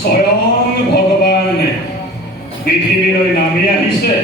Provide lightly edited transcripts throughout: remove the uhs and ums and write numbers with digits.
স্বয়ং ভগবান পৃথিবীর ওই নামে আহিছে।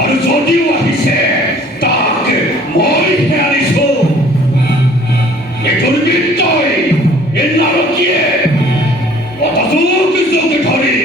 আৰু যদিও আহিছে তাক মইহে আনিছো। এই দুৰ্বৃত্তই এই নাৰকীয়ে অত যুগ যুগ ধৰি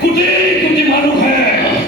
কোটি কোটি মানুহে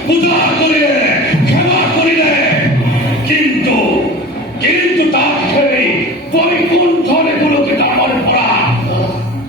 পূজা কৰিলে, সেৱা কৰিলে, কিন্তু তাক সেই বৈকুণ্ঠৰ এগুলোকে ডাঙৰ পৰা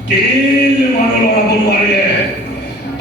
তিল মানুহ লৰাব নোৱাৰিলে।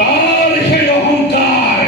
তাৰ সেই অহংকাৰ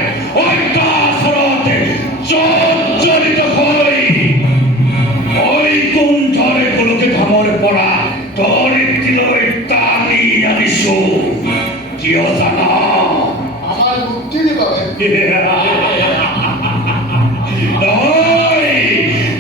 অত্যাচাৰত জৰ্জৰিত হৈ বৈকুণ্ঠৰ এগুলোকে ধামৰ পৰা ধৰিত্ৰীলৈ টানি আনিছো। কিয় জানা? আমাৰ মুক্তিৰ বাবে।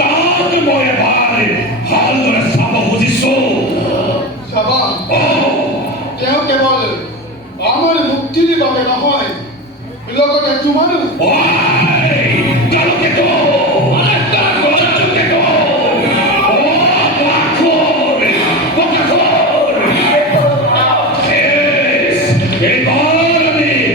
তাক মই এবাৰ ভালদৰে চাব খুজিছো। চাবা, তেওঁ কেৱল আমাৰ মুক্তিৰ বাবে নহয়, লগতে তোমাৰো।